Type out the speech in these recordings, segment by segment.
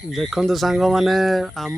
देखु सांग मैंने आम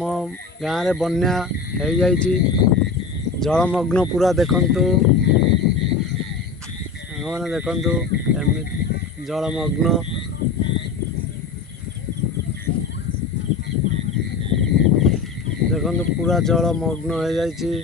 गाँव में बन्या हो जाइए जलमग्न पूरा देखु सांग मैंने देखु जलमग्न देखु पूरा जलमग्न हो जाइए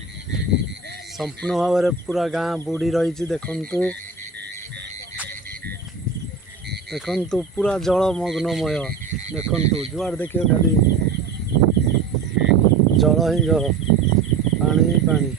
संपूर्ण भाव में पूरा गाँ बुड़ी रही देखु देखु पूरा जलमग्नमय देखु जुआड़ देखिए खाली जल ही जल पानी ही पानी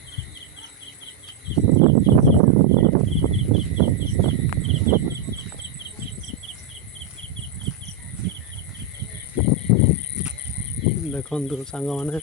देखु सांग मैंने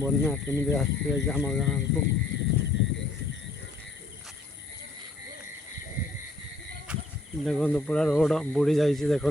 बन्या केमी आम गाँव को देखु पूरा रोड बुड़ी जाइए देखु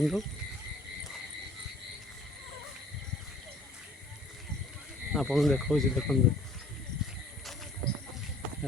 आप देखा देखु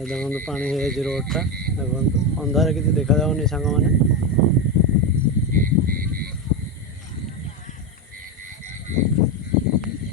देखु पानी है रोडटा देखु अंधार किसी देखा जाऊनी सांग मैंने